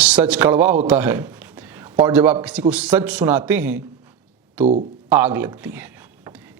सच कड़वा होता है और जब आप किसी को सच सुनाते हैं तो आग लगती है।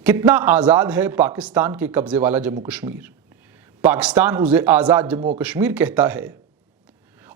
कितना आज़ाद है पाकिस्तान के कब्जे वाला जम्मू कश्मीर। पाकिस्तान उसे आज़ाद जम्मू कश्मीर कहता है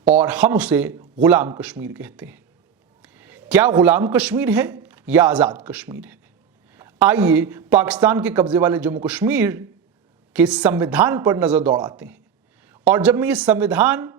और हम उसे गुलाम कश्मीर कहते हैं। क्या गुलाम कश्मीर है या आज़ाद कश्मीर है? आइए पाकिस्तान के कब्जे वाले जम्मू कश्मीर के संविधान पर नजर दौड़ाते हैं। और जब मैं ये संविधान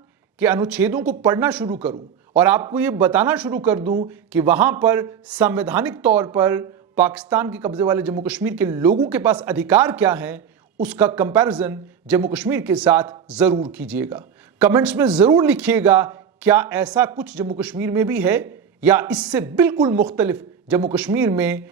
के अनुच्छेदों को पढ़ना शुरू करूं और आपको ये बताना शुरू कर दूं कि वहां पर संवैधानिक तौर पर पाकिस्तान के कब्जे वाले जम्मू कश्मीर के लोगों के पास अधिकार क्या है, उसका कंपैरिजन जम्मू कश्मीर के साथ जरूर कीजिएगा। कमेंट्स में जरूर लिखिएगा क्या ऐसा कुछ जम्मू कश्मीर में भी है या इससे बिल्कुल मुख्तलिफ जम्मू कश्मीर में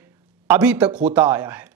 अभी तक होता आया है।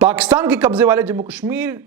पाकिस्तान के कब्जे वाले जम्मू कश्मीर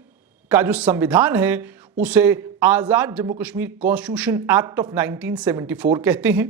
का जो संविधान है उसे Azad Jammu Kashmir constitution act of 1974 कहते हैं।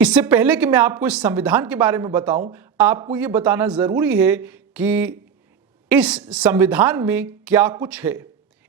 इससे पहले कि मैं आपको इस संविधान के बारे में बताऊं, आपको यह बताना जरूरी है कि इस संविधान में क्या कुछ है।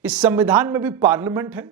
इस संविधान में भी पार्लियामेंट है।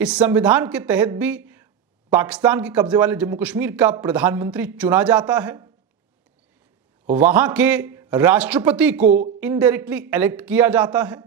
इस संविधान के तहत भी पाकिस्तान के कब्जे वाले जम्मू कश्मीर का प्रधानमंत्री चुना जाता है। वहां के राष्ट्रपति को इनडायरेक्टली इलेक्ट किया जाता है।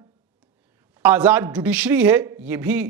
आजाद जुडिशरी है, यह भी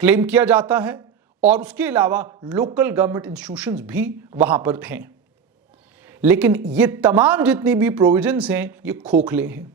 क्लेम किया जाता है और उसके अलावा लोकल गवर्नमेंट इंस्टीट्यूशंस भी वहां पर हैं। लेकिन ये तमाम जितनी भी प्रोविजंस हैं ये खोखले हैं।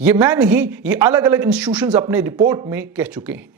ये मैं नहीं, ये अलग अलग इंस्टीट्यूशंस अपने रिपोर्ट में कह चुके हैं।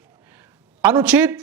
अनुच्छेद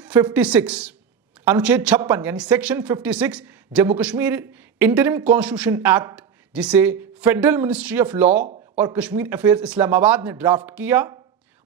56 यानी section 56 Jammu Kashmir interim constitution act, जिसे फेडरल मिनिस्ट्री ऑफ लॉ और कश्मीर अफेयर्स इस्लामाबाद ने ड्राफ्ट किया,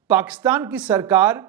पाकिस्तान की सरकार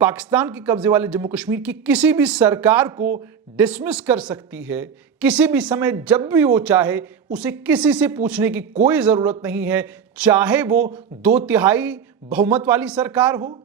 पाकिस्तान के कब्जे वाले जम्मू कश्मीर की किसी भी सरकार को डिसमिस कर सकती है किसी भी समय, जब भी वो चाहे। उसे किसी से पूछने की कोई जरूरत नहीं है, चाहे वो 2/3 बहुमत वाली सरकार हो,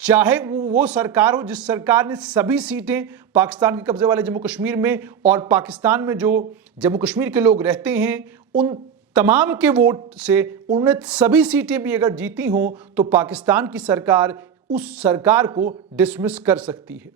चाहे वो सरकार हो जिस सरकार ने सभी सीटें पाकिस्तान के कब्जे वाले जम्मू कश्मीर में और पाकिस्तान में जो जम्मू कश्मीर के लोग रहते हैं उन तमाम के वोट से उन्होंने सभी सीटें भी अगर जीती हों तो पाकिस्तान की सरकार उस सरकार को डिसमिस कर सकती है।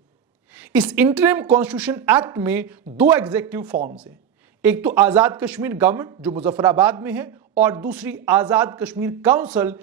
इस इंटरिम कॉन्स्टिट्यूशन एक्ट में 2 एग्जीक्यूटिव फॉर्म्स हैं। एक तो आजाद कश्मीर गवर्नमेंट जो मुजफ्फराबाद में है और दूसरी आजाद कश्मीर काउंसिल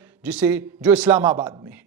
जो इस्लामाबाद में है।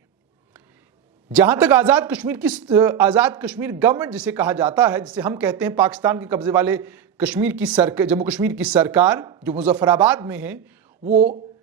जहां तक आजाद कश्मीर गवर्नमेंट जिसे कहा जाता है, जिसे हम कहते हैं पाकिस्तान के कब्जे वाले जम्मू कश्मीर की सरकार जो मुजफ्फराबाद में है, वो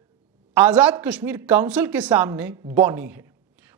आजाद कश्मीर काउंसिल के सामने बौनी है।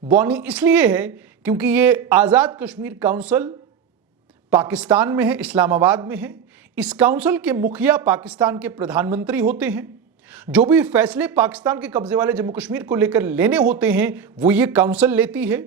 बौनी इसलिए है क्योंकि ये आजाद कश्मीर काउंसिल पाकिस्तान में है, इस्लामाबाद में है। इस काउंसिल के मुखिया पाकिस्तान के प्रधानमंत्री होते हैं। जो भी फैसले पाकिस्तान के कब्जे वाले जम्मू कश्मीर को लेकर लेने होते हैं वो ये काउंसिल लेती है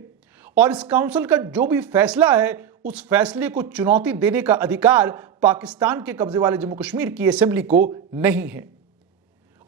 और इस काउंसिल का जो भी फैसला है उस फैसले को चुनौती देने का अधिकार पाकिस्तान के कब्जे वाले जम्मू कश्मीर की असेंबली को नहीं है।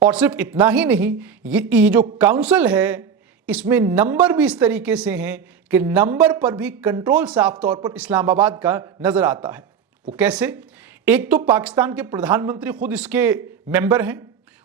और सिर्फ इतना ही नहीं, ये जो काउंसिल है इसमें नंबर भी इस तरीके से हैं कि नंबर पर भी कंट्रोल साफ तौर पर इस्लामाबाद का नजर आता है। वो कैसे? एक तो पाकिस्तान के प्रधानमंत्री खुद इसके मेंबर हैं,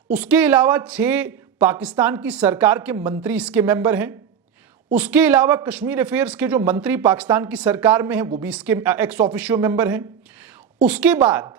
उसके अलावा 6 पाकिस्तान की सरकार के मंत्री इसके मेंबर हैं, उसके अलावा कश्मीर अफेयर्स के जो मंत्री पाकिस्तान की सरकार में हैं वो भी इसके एक्स ऑफिशियो मेंबर हैं। उसके बाद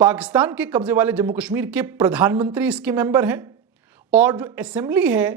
पाकिस्तान के कब्जे वाले जम्मू कश्मीर के प्रधानमंत्री इसके मेंबर हैं और जो असेंबली है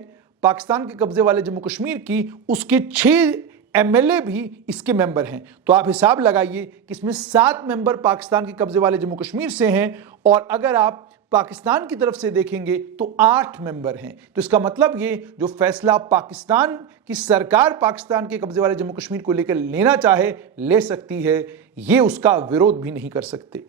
पाकिस्तान के कब्जे वाले जम्मू कश्मीर की उसके 6 एमएलए भी इसके मेंबर हैं। तो आप हिसाब लगाइए कि इसमें 7 मेंबर पाकिस्तान के कब्जे वाले जम्मू कश्मीर से हैं और अगर आप पाकिस्तान की तरफ से देखेंगे तो 8 मेंबर हैं। तो इसका मतलब ये जो फैसला पाकिस्तान की सरकार पाकिस्तान के कब्जे वाले जम्मू कश्मीर को लेकर लेना चाहे ले सकती है, ये उसका विरोध भी नहीं कर सकते।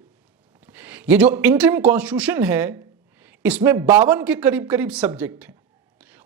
ये जो इंटरिम कॉन्स्टिट्यूशन है इसमें 52 के करीब करीब सब्जेक्ट हैं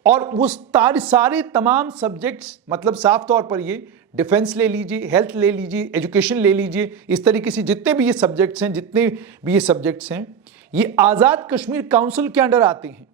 और वो सारे तमाम सब्जेक्ट्स, मतलब साफ तौर पर ये डिफेंस ले लीजिए, हेल्थ ले लीजिए, एजुकेशन ले लीजिए, इस तरीके से जितने भी ये सब्जेक्ट्स हैं ये आजाद कश्मीर काउंसिल के अंडर आते हैं।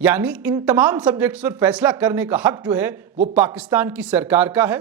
यानी इन तमाम सब्जेक्ट्स पर फैसला करने का हक जो है वो पाकिस्तान की सरकार का है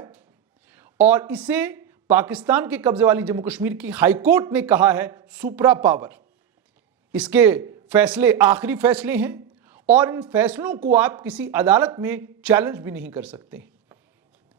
और इसे पाकिस्तान के कब्जे वाली जम्मू कश्मीर की हाई कोर्ट ने कहा है सुप्रा पावर। इसके फैसले आखिरी फैसले हैं और इन फैसलों को आप किसी अदालत में चैलेंज भी नहीं कर सकते।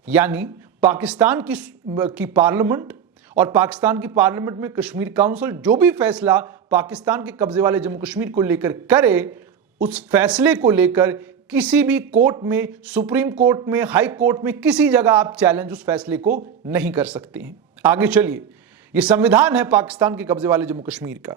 यानी पाकिस्तान की पार्लियामेंट और पाकिस्तान की पार्लियामेंट में कश्मीर काउंसिल जो भी फैसला पाकिस्तान के कब्जे वाले जम्मू कश्मीर को लेकर करे, उस फैसले को लेकर किसी भी कोर्ट में, सुप्रीम कोर्ट में, हाई कोर्ट में, किसी जगह आप चैलेंज उस फैसले को नहीं कर सकते हैं। आगे चलिए, यह संविधान है पाकिस्तान के कब्जे वाले जम्मू कश्मीर का,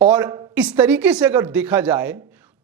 और इस तरीके से अगर देखा जाए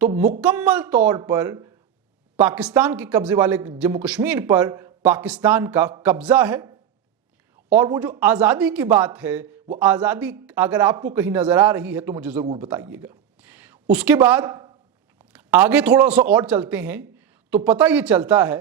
तो मुकम्मल तौर पर पाकिस्तान के कब्जे वाले जम्मू कश्मीर पर पाकिस्तान का कब्जा है। और वो जो आजादी की बात है, वो आजादी अगर आपको कहीं नजर आ रही है तो मुझे जरूर बताइएगा। उसके बाद आगे थोड़ा सा और चलते हैं तो पता ये चलता है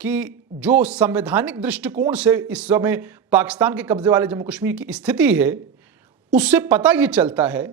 कि जो संवैधानिक दृष्टिकोण से इस समय पाकिस्तान के कब्जे वाले जम्मू कश्मीर की स्थिति है, उससे पता ये चलता है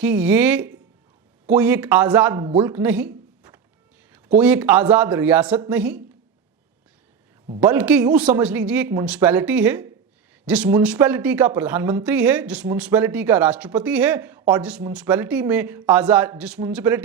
कि ये कोई एक आजाद मुल्क नहीं, कोई एक आजाद रियासत नहीं, बल्कि यूं समझ लीजिए एक म्युनिसिपैलिटी है, जिस म्युनिसिपैलिटी का प्रधानमंत्री है, जिस म्युनिसिपैलिटी का राष्ट्रपति है, और जिस म्युनिसिपैलिटी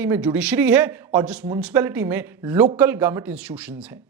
में जुडिशरी है, और जिस म्युनिसिपैलिटी में लोकल गवर्नमेंट इंस्टीट्यूशंस हैं।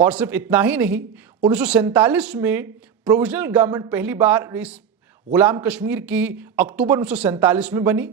और सिर्फ इतना ही नहीं, 1947 में प्रोविजनल गवर्नमेंट पहली बार इस गुलाम कश्मीर की अक्टूबर 1947 में बनी।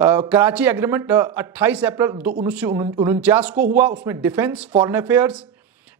कराची एग्रीमेंट 28 अप्रैल 1949 को हुआ। उसमें defence, foreign affairs,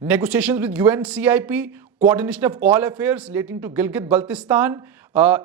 negotiations with UNCIP, coordination of all affairs relating to Gilgit Baltistan,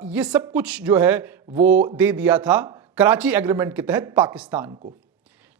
ये सब कुछ जो है वो दे दिया था कराची एग्रीमेंट के तहत पाकिस्तान को।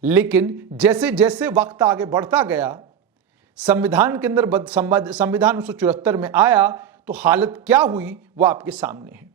लेकिन जैसे जैसे वक्त आगे बढ़ता गया, संविधान के अंदर संविधान 1974 में आया, तो हालत क्या हुई वो आपके सामने है।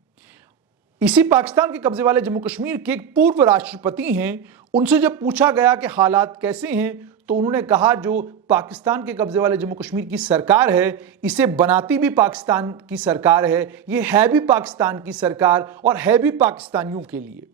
इसी पाकिस्तान के कब्जे वाले जम्मू कश्मीर के एक पूर्व राष्ट्रपति हैं, उनसे जब पूछा गया कि हालात कैसे हैं, तो उन्होंने कहा जो पाकिस्तान के कब्जे वाले जम्मू कश्मीर की सरकार है, इसे बनाती भी पाकिस्तान की सरकार है, ये है भी पाकिस्तान की सरकार और है भी पाकिस्तानियों के लिए।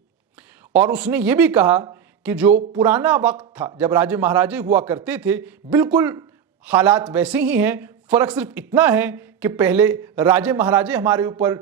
और उसने ये भी कहा कि जो पुराना वक्त था जब राजे महाराजे हुआ करते थे, बिल्कुल हालात वैसे ही हैं। फर्क सिर्फ इतना है कि पहले राजे महाराजे हमारे ऊपर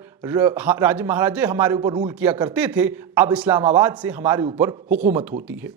रूल किया करते थे, अब इस्लामाबाद से हमारे ऊपर हुकूमत होती है।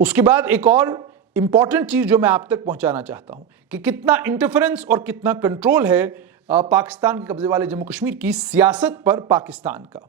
उसके बाद एक और इंपॉर्टेंट चीज जो मैं आप तक पहुंचाना चाहता हूं कि कितना इंटरफेरेंस और कितना कंट्रोल है पाकिस्तान के कब्जे वाले जम्मू कश्मीर की सियासत पर पाकिस्तान का।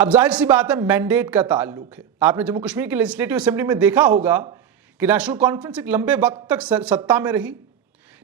अब जाहिर सी बात है, मैंडेट का ताल्लुक है। आपने जम्मू कश्मीर की लेजिस्लेटिव असेंबली में देखा होगा कि नेशनल कॉन्फ्रेंस एक लंबे वक्त तक सत्ता में रही।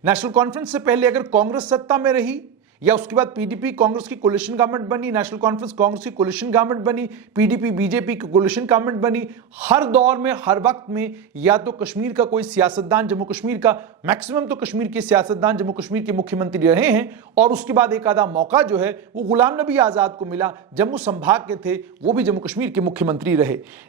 नेशनल कॉन्फ्रेंस से पहले अगर कांग्रेस सत्ता में रही, या उसके बाद पीडीपी कांग्रेस की कोलिशन गवर्नमेंट बनी, नेशनल कॉन्फ्रेंस कांग्रेस की कोलिशन गवर्नमेंट बनी, पीडीपी बीजेपी की कोलिशन गवर्नमेंट बनी, हर दौर में, हर वक्त में या तो कश्मीर का कोई सियासतदान, जम्मू कश्मीर का मैक्सिमम तो कश्मीर के सियासतदान जम्मू कश्मीर के मुख्यमंत्री रहे हैं। और उसके बाद एक आधा मौका जो है वो गुलाम नबी आजाद को मिला, जम्मू संभाग के थे, वो भी जम्मू कश्मीर के मुख्यमंत्री रहे।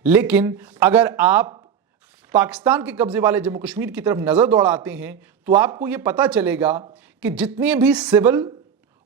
लेकिन अगर आप पाकिस्तान के कब्जे वाले जम्मू कश्मीर की तरफ नजर दौड़ाते हैं तो आपको यह पता चलेगा कि जितनी भी सिविल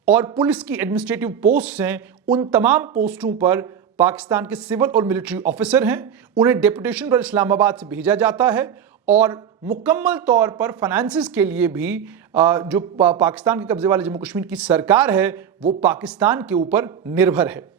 और पुलिस की एडमिनिस्ट्रेटिव पोस्ट हैं, उन तमाम पोस्टों पर पाकिस्तान के सिविल और मिलिट्री ऑफिसर हैं। उन्हें डेपुटेशन पर इस्लामाबाद से भेजा जाता है और मुकम्मल तौर पर फाइनेंसिस के लिए भी जो पाकिस्तान के कब्जे वाले जम्मू कश्मीर की सरकार है वो पाकिस्तान के ऊपर निर्भर है।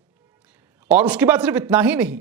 और उसके बाद सिर्फ इतना ही नहीं,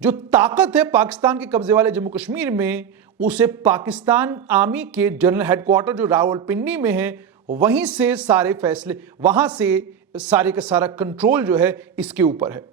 जो ताकत है पाकिस्तान के कब्जे वाले जम्मू कश्मीर में, उसे पाकिस्तान आर्मी के जनरल हेडक्वार्टर जो रावलपिंडी में है, वहीं से सारे फैसले, वहां से सारे का सारा कंट्रोल जो है इसके ऊपर है।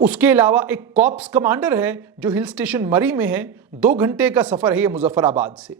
उसके अलावा एक कॉप्स कमांडर है जो हिल स्टेशन मरी में है, 2 घंटे का सफर है ये मुजफ्फराबाद से।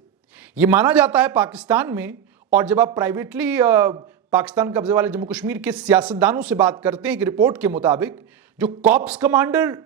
ये माना जाता है पाकिस्तान में। और जब आप प्राइवेटली पाकिस्तान कब्जे वाले जम्मू कश्मीर के सियासतदानों से बात करते हैं, एक रिपोर्ट के मुताबिक जो कॉप्स कमांडर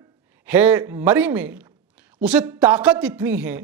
है मरी में, उसे ताकत इतनी है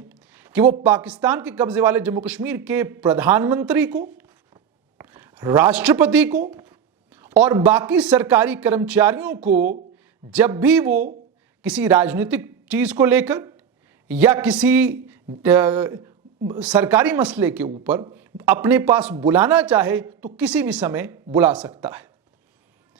कि वो पाकिस्तान के कब्जे वाले जम्मू कश्मीर के प्रधानमंत्री को, राष्ट्रपति को और बाकी सरकारी कर्मचारियों को जब भी वो किसी राजनीतिक चीज को लेकर या किसी सरकारी मसले के ऊपर अपने पास बुलाना चाहे तो किसी भी समय बुला सकता है।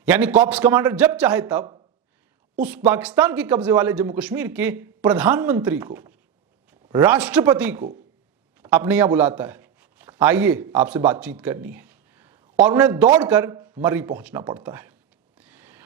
यानी कॉप्स कमांडर जब चाहे तब उस पाकिस्तान के कब्जे वाले जम्मू कश्मीर के प्रधानमंत्री को, राष्ट्रपति को अपने यहां बुलाता है, आइए आपसे बातचीत करनी है, और उन्हें दौड़कर मर्री पहुंचना पड़ता है।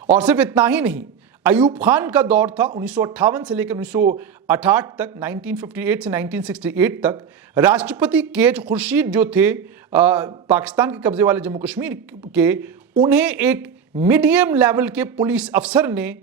और सिर्फ इतना ही नहीं, अयूब खान का दौर था 1958 से लेकर 1968 तक, 1958 से 1968 तक। राष्ट्रपति केज खुर्शीद जो थे पाकिस्तान के कब्जे वाले जम्मू कश्मीर के, उन्हें एक मीडियम लेवल के पुलिस अफसर ने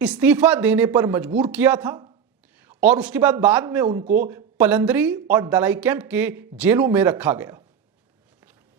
इस्तीफा देने पर मजबूर किया था और उसके बाद में उनको पलंदरी और दलाई कैंप के जेलों में रखा गया।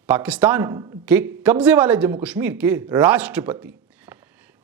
पाकिस्तान के कब्जे वाले जम्मू कश्मीर के राष्ट्रपति।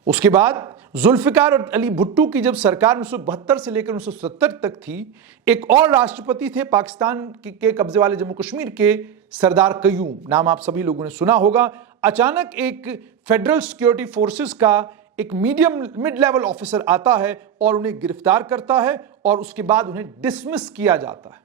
उसके बाद जुल्फिकार अली भुट्टो की जब सरकार 1972 से लेकर 1970 तक थी, एक और राष्ट्रपति थे पाकिस्तान के कब्जे वाले जम्मू कश्मीर के, सरदार कयूम, नाम आप सभी लोगों ने सुना होगा। अचानक एक फेडरल सिक्योरिटी फोर्सेस का एक मिड लेवल ऑफिसर आता है और उन्हें गिरफ्तार करता है और उसके बाद उन्हें डिसमिस किया जाता है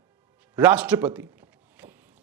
राष्ट्रपति।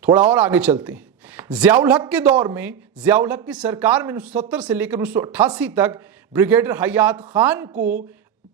थोड़ा और आगे चलते हैं। जियाउल हक के दौर में, जियाउल हक की सरकार में 1970 से लेकर 1988 तक ब्रिगेडियर हयात खान को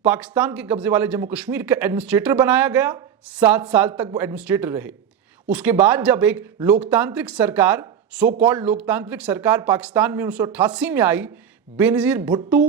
पाकिस्तान के कब्जे वाले जम्मू कश्मीर का एडमिनिस्ट्रेटर बनाया गया। 7 साल तक वो एडमिनिस्ट्रेटर रहे। उसके बाद जब एक लोकतांत्रिक सरकार, सो कॉल्ड लोकतांत्रिक सरकार पाकिस्तान में 1988 में आई, बेनजीर भुट्टो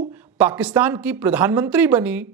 पाकिस्तान की प्रधानमंत्री बनी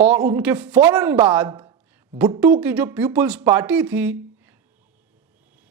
और उनके फौरन बाद भुट्टो की जो पीपुल्स पार्टी थी,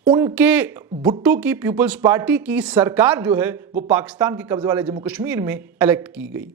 उनके भुट्टो की पीपुल्स पार्टी की सरकार जो है वो पाकिस्तान के कब्जे वाले जम्मू कश्मीर में इलेक्ट की गई।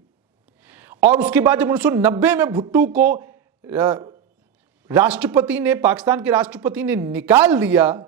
और उसके बाद जब 1990 में भुट्टो को पाकिस्तान के राष्ट्रपति ने निकाल दिया,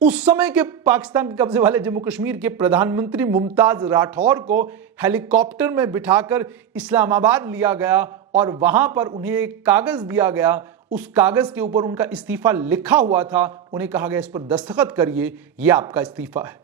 उस समय के पाकिस्तान के कब्जे वाले जम्मू कश्मीर के प्रधानमंत्री मुमताज राठौर को हेलीकॉप्टर में बिठाकर इस्लामाबाद लिया गया और वहां पर उन्हें एक कागज दिया गया। उस कागज के ऊपर उनका इस्तीफा लिखा हुआ था। उन्हें कहा गया इस पर दस्तखत करिए, यह आपका इस्तीफा है।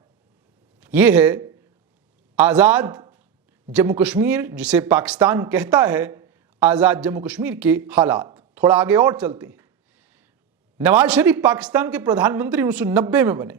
यह है आजाद जम्मू कश्मीर, जिसे पाकिस्तान कहता है, आजाद जम्मू कश्मीर के हालात। थोड़ा आगे और चलते हैं। नवाज शरीफ पाकिस्तान के प्रधानमंत्री 1990 में बने।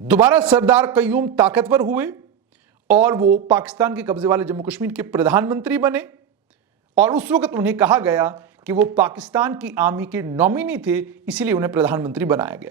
दोबारा सरदार कयूम ताकतवर हुए और वो पाकिस्तान के कब्जे वाले जम्मू कश्मीर के प्रधानमंत्री बने और उस वक्त उन्हें कहा गया कि वो पाकिस्तान की आर्मी के नॉमिनी थे, इसीलिए उन्हें प्रधानमंत्री बनाया गया।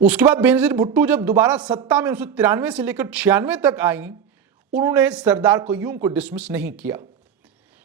उसके बाद बेनजीर भुट्टो जब दोबारा सत्ता में 1993 से लेकर 96 तक आई, उन्होंने सरदार कयूम को डिसमिस नहीं किया।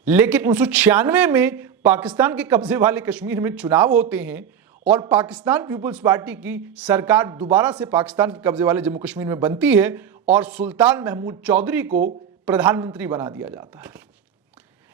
लेकिन 1996 में पाकिस्तान के कब्जे वाले कश्मीर में चुनाव होते हैं और पाकिस्तान पीपुल्स पार्टी की सरकार दोबारा से पाकिस्तान के कब्जे वाले जम्मू कश्मीर में बनती है और सुल्तान महमूद चौधरी को प्रधानमंत्री बना दिया जाता है।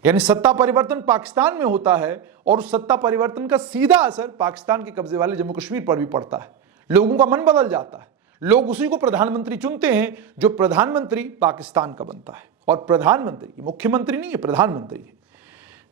यानी सत्ता परिवर्तन पाकिस्तान में होता है और उस सत्ता परिवर्तन का सीधा असर पाकिस्तान के कब्जे वाले जम्मू कश्मीर पर भी पड़ता है। लोगों का मन बदल जाता है, लोग उसी को प्रधानमंत्री चुनते हैं जो प्रधानमंत्री पाकिस्तान का बनता है। और प्रधानमंत्री, मुख्यमंत्री नहीं है, प्रधानमंत्री है।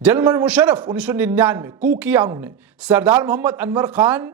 जनरल मुशर्रफ 1999 कू किया उन्होंने। सरदार मोहम्मद अनवर खान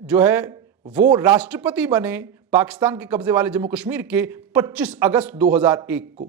जो है वो राष्ट्रपति बने पाकिस्तान के कब्जे वाले जम्मू कश्मीर के 25 अगस्त 2001 को।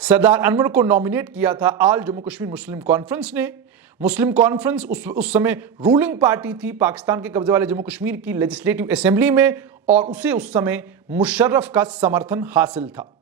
सरदार अनवर को नॉमिनेट किया था आल जम्मू कश्मीर मुस्लिम कॉन्फ्रेंस ने। मुस्लिम कॉन्फ्रेंस उस समय रूलिंग पार्टी थी पाकिस्तान के कब्जे वाले जम्मू कश्मीर की लेजिस्लेटिव असेंबली में और उसे उस समय मुशर्रफ का समर्थन हासिल था।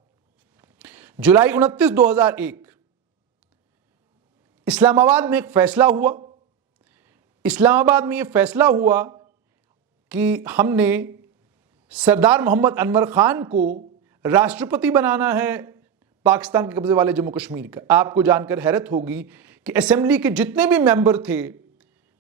जुलाई 29, 2001 इस्लामाबाद में एक फैसला हुआ। इस्लामाबाद में यह फैसला हुआ कि हमने सरदार मोहम्मद अनवर खान को राष्ट्रपति बनाना है पाकिस्तान के कब्जे वाले जम्मू कश्मीर का। आपको जानकर हैरत होगी कि असेंबली के जितने भी मेंबर थे,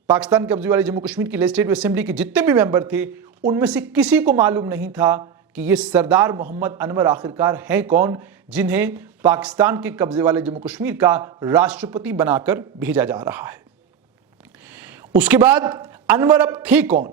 पाकिस्तान के कब्जे वाले जम्मू कश्मीर की लेजिस्लेटिव असेंबली के जितने भी मेंबर थे, उनमें से किसी को मालूम नहीं था कि ये सरदार मोहम्मद अनवर आखिरकार हैं कौन, जिन्हें पाकिस्तान के कब्जे वाले जम्मू कश्मीर का राष्ट्रपति बनाकर भेजा जा रहा है। उसके बाद अनवर अब थे कौन?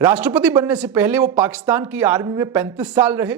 राष्ट्रपति बनने से पहले वो पाकिस्तान की आर्मी में 35 साल रहे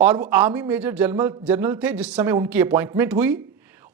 और वो आर्मी मेजर जनरल थे जिस समय उनकी अपॉइंटमेंट हुई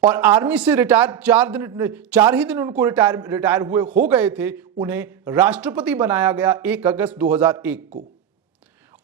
और आर्मी से रिटायर 4 ही दिन उनको रिटायर हुए हो गए थे। उन्हें राष्ट्रपति बनाया गया 1 अगस्त 2001 को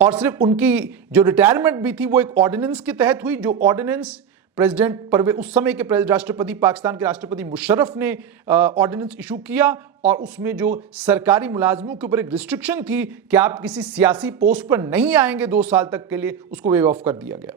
और सिर्फ उनकी जो रिटायरमेंट भी थी वो एक ऑर्डिनेंस के तहत हुई, जो ऑर्डिनेंस प्रेसिडेंट उस समय के राष्ट्रपति, पाकिस्तान के राष्ट्रपति मुशर्रफ ने ऑर्डिनेंस इशू किया और उसमें जो सरकारी मुलाजमों के ऊपर एक रिस्ट्रिक्शन थी कि आप किसी सियासी पोस्ट पर नहीं आएंगे 2 साल तक के लिए, उसको वेव ऑफ कर दिया गया।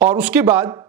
और उसके बाद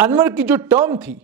अनवर की जो टर्म थी,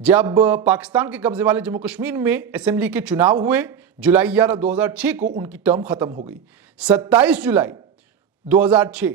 जब पाकिस्तान के कब्जे वाले जम्मू कश्मीर में असेंबली के चुनाव हुए जुलाई 11, 2006 को उनकी टर्म खत्म हो गई। 27 जुलाई 2006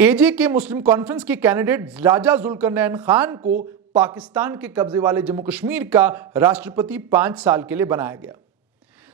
AJK मुस्लिम कॉन्फ्रेंस के कैंडिडेट राजा जुल्करनैन खान को पाकिस्तान के कब्जे वाले जम्मू कश्मीर का राष्ट्रपति 5 साल के लिए बनाया गया।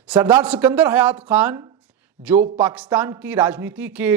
सरदार सिकंदर हयात खान जो पाकिस्तान की राजनीति के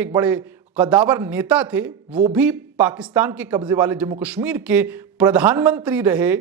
एक बड़े कद्दावर नेता थे, वो भी पाकिस्तान के कब्जे वाले जम्मू कश्मीर के प्रधानमंत्री रहे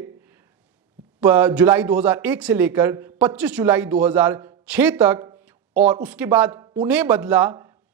जुलाई 2001 से लेकर 25 जुलाई 2006 तक, और उसके बाद उन्हें बदला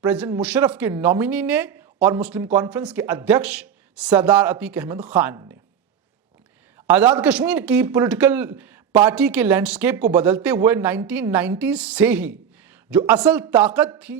प्रेसिडेंट मुशर्रफ के नॉमिनी ने और मुस्लिम कॉन्फ्रेंस के अध्यक्ष सरदार अतीक अहमद खान ने। आजाद कश्मीर की पॉलिटिकल पार्टी के लैंडस्केप को बदलते हुए 1990 से ही जो असल ताकत थी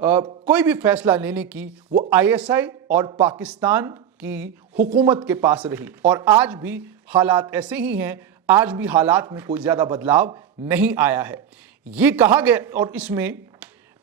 कोई भी फैसला लेने की, वो ISI और पाकिस्तान की हुकूमत के पास रही, और आज भी हालात ऐसे ही हैं। आज भी हालात में कोई ज्यादा बदलाव नहीं आया है। ये कहा गया, और इसमें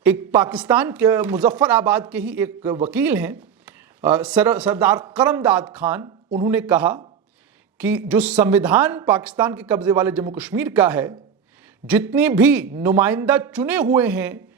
एक पाकिस्तान के मुजफ्फराबाद के ही एक वकील हैं सरदार करमदाद खान, उन्होंने कहा कि जो संविधान पाकिस्तान के कब्जे वाले जम्मू कश्मीर का है, जितने भी नुमाइंदा चुने हुए हैं,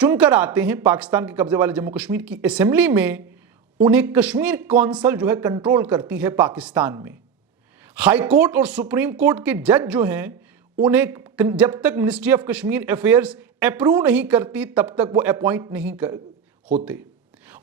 चुनकर आते हैं पाकिस्तान के कब्जे वाले जम्मू कश्मीर की असेंबली में, उन्हें कश्मीर कौंसिल जो है कंट्रोल करती है पाकिस्तान में। हाई कोर्ट और सुप्रीम कोर्ट के जज जो हैं, उन्हें जब तक ministry of Kashmir affairs approve नहीं करती तब तक वो अपॉइंट नहीं होते।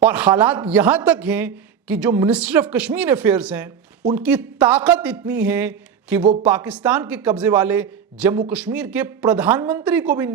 और हालात यहां तक हैं कि जो मिनिस्ट्री ऑफ कश्मीर अफेयर्स हैं, उनकी ताकत इतनी है कि वो पाकिस्तान के कब्जे वाले जम्मू कश्मीर के प्रधानमंत्री को भी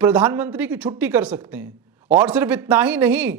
प्रधानमंत्री की छुट्टी कर सकते हैं। और सिर्फ इतना ही नहीं,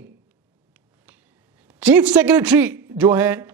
चीफ सेक्रेटरी जो हैं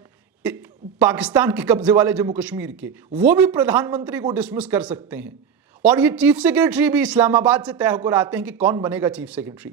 पाकिस्तान के कब्जे वाले जम्मू कश्मीर के, वो भी प्रधानमंत्री को डिसमिस कर सकते हैं। और ये चीफ सेक्रेटरी भी इस्लामाबाद से तय होकर आते हैं कि कौन बनेगा चीफ सेक्रेटरी।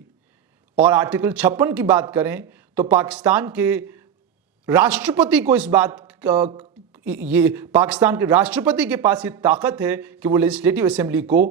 और आर्टिकल 56 की बात करें तो पाकिस्तान के राष्ट्रपति को ये पाकिस्तान के राष्ट्रपति के पास ये ताकत है कि वो लेजिस्लेटिव असेंबली को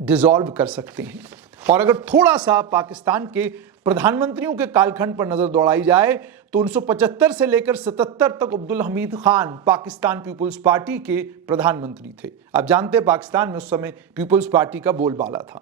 डिसॉल्व कर सकते हैं। और अगर थोड़ा सा पाकिस्तान के प्रधानमंत्रियों के कालखंड पर नजर दौड़ाई जाए तो 1975 से लेकर 77 तक अब्दुल हमीद खान पाकिस्तान पीपुल्स पार्टी के प्रधानमंत्री थे। आप जानते हैं पाकिस्तान में उस समय पीपुल्स पार्टी का बोलबाला था।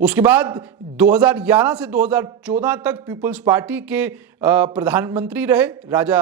उसके बाद 2011 से 2014 तक पीपुल्स पार्टी के प्रधानमंत्री रहे राजा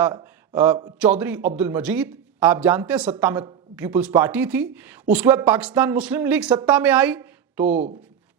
चौधरी अब्दुल मजीद। आप जानते हैं सत्ता में पीपुल्स पार्टी थी। उसके बाद पाकिस्तान मुस्लिम लीग सत्ता में आई तो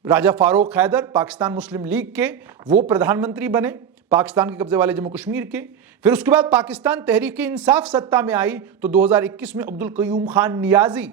राजा फारूक हैदर पाकिस्तान मुस्लिम लीग के वो प्रधानमंत्री बने पाकिस्तान के कब्जे वाले जम्मू कश्मीर के। फिर उसके बाद पाकिस्तान तहरीक-ए-इंसाफ सत्ता में आई तो 2021 में अब्दुल कयूम खान नियाजी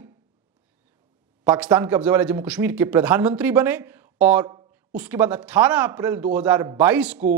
पाकिस्तान के कब्जे वाले जम्मू कश्मीर के प्रधानमंत्री बने। और उसके बाद 18 अप्रैल 2022 को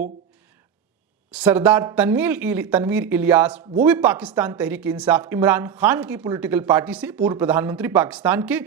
सरदार तनवीर इलियास, वो भी पाकिस्तान तहरीक-ए-इंसाफ इमरान खान की पॉलिटिकल पार्टी से पूर्व प्रधानमंत्री पाकिस्तान के,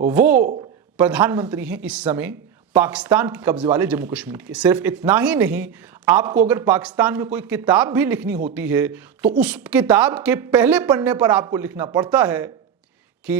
वो प्रधानमंत्री हैं इस समय पाकिस्तान के कब्जे वाले जम्मू कश्मीर के। सिर्फ इतना ही नहीं, आपको अगर पाकिस्तान में कोई किताब भी लिखनी होती है तो उस किताब के पहले पन्ने पर आपको लिखना पड़ता है कि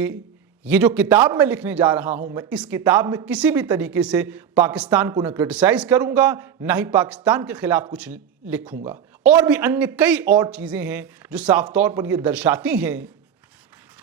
ये जो किताब मैं लिखने जा रहा हूं, मैं इस किताब में किसी भी तरीके से पाकिस्तान को न क्रिटिसाइज करूंगा, ना ही पाकिस्तान के खिलाफ कुछ लिखूंगा। और भी अन्य कई और चीजें हैं जो साफ तौर पर यह दर्शाती हैं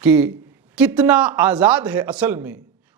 कि कितना आजाद है असल में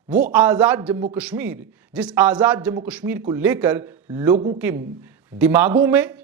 वो आजाद जम्मू कश्मीर, जिस आजाद जम्मू कश्मीर को लेकर लोगों के दिमागों में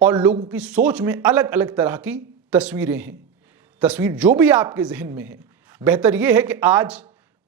और लोगों की सोच में अलग अलग तरह की तस्वीरें हैं। तस्वीर जो भी आपके जहन में है, बेहतर यह है कि आज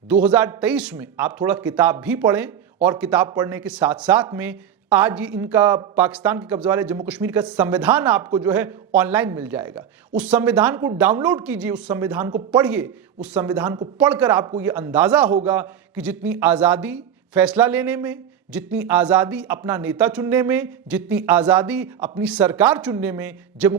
2023 में आप थोड़ा किताब भी पढ़ें, और किताब पढ़ने के साथ साथ में आज ये इनका पाकिस्तान के कब्जे वाले जम्मू कश्मीर का संविधान आपको जो है ऑनलाइन मिल जाएगा। उस संविधान को डाउनलोड कीजिए, उस संविधान को पढ़िए। उस संविधान को पढ़कर आपको ये अंदाजा होगा कि जितनी आज़ादी फैसला लेने में, जितनी आज़ादी अपना नेता चुनने में, जितनी आज़ादी अपनी सरकार चुनने में जम्मू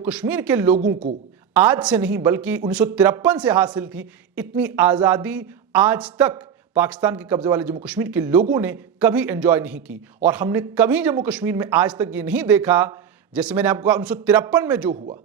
कश्मीर के लोगों को आज से नहीं बल्कि 1953 से हासिल थी, इतनी आज़ादी आज तक पाकिस्तान के कब्जे वाले जम्मू कश्मीर के लोगों ने कभी एंजॉय नहीं की। और हमने कभी जम्मू कश्मीर में आज तक ये नहीं देखा, जैसे मैंने आपको कहा 1953 में जो हुआ,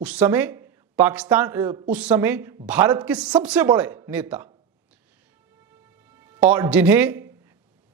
उस समय पाकिस्तान, उस समय भारत के सबसे बड़े नेता और जिन्हें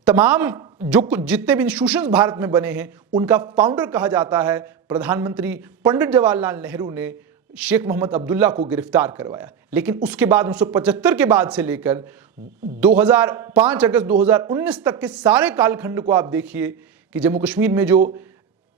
तमाम जितने भी इंस्टीट्यूशंस भारत में बने हैं उनका फाउंडर कहा जाता है, प्रधानमंत्री पंडित जवाहरलाल नेहरू ने शेख मोहम्मद अब्दुल्ला को गिरफ्तार करवाया। लेकिन उसके बाद 1975 के बाद से लेकर 5 अगस्त 2019 तक के सारे कालखंड को आप देखिए कि जम्मू कश्मीर में जो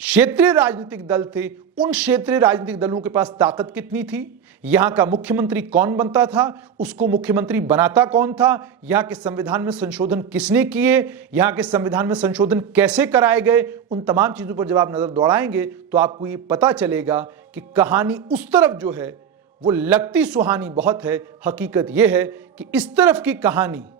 क्षेत्रीय राजनीतिक दल थे, उन क्षेत्रीय राजनीतिक दलों के पास ताकत कितनी थी, यहां का मुख्यमंत्री कौन बनता था, उसको मुख्यमंत्री बनाता कौन था, यहां के संविधान में संशोधन किसने किए, यहां के संविधान में संशोधन कैसे कराए गए, उन तमाम चीजों पर जब आप नजर दौड़ाएंगे तो आपको ये पता चलेगा कि कहानी उस तरफ जो है वो लगती सुहानी बहुत है। हकीकत यह है कि इस तरफ की कहानी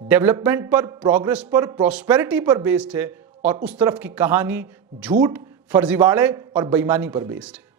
डेवलपमेंट पर, प्रोग्रेस पर, प्रॉस्पेरिटी पर बेस्ड है और उस तरफ की कहानी झूठ, फर्जीवाड़े और बेईमानी पर बेस्ड है।